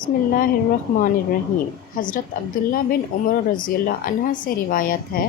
بسم اللہ الرحمن الرحیم۔ حضرت عبداللہ بن عمر رضی اللہ عنہ سے روایت ہے،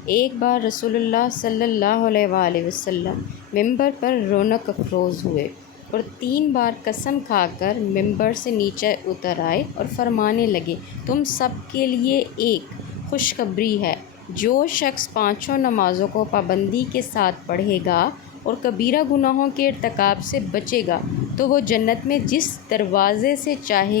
ایک بار رسول اللہ صلی اللہ علیہ وآلہ وسلم ممبر پر رونق افروز ہوئے اور 3 بار قسم کھا کر ممبر سے نیچے اتر آئے اور فرمانے لگے، تم سب کے لیے ایک خوشخبری ہے، جو شخص 5 نمازوں کو پابندی کے ساتھ پڑھے گا اور کبیرہ گناہوں کے ارتکاب سے بچے گا تو وہ جنت میں جس دروازے سے چاہے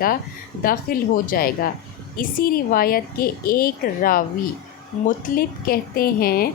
گا داخل ہو جائے گا۔ اسی روایت کے ایک راوی مطلب کہتے ہیں،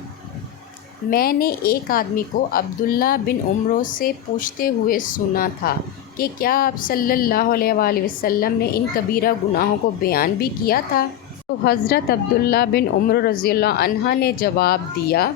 میں نے ایک آدمی کو عبداللہ بن عمر سے پوچھتے ہوئے سنا تھا کہ کیا آپ صلی اللہ علیہ وآلہ وسلم نے ان کبیرہ گناہوں کو بیان بھی کیا تھا؟ تو حضرت عبداللہ بن عمر رضی اللہ عنہ نے جواب دیا،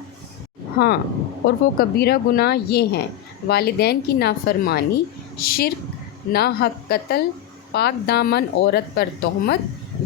ہاں، اور وہ کبیرہ گناہ یہ ہیں: والدین کی نافرمانی، شرک، ناحق قتل، پاک دامن عورت پر تہمت،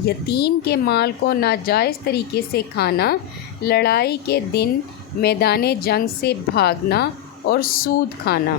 یتیم کے مال کو ناجائز طریقے سے کھانا، لڑائی کے دن میدان جنگ سے بھاگنا اور سود کھانا۔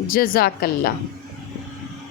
جزاک اللہ۔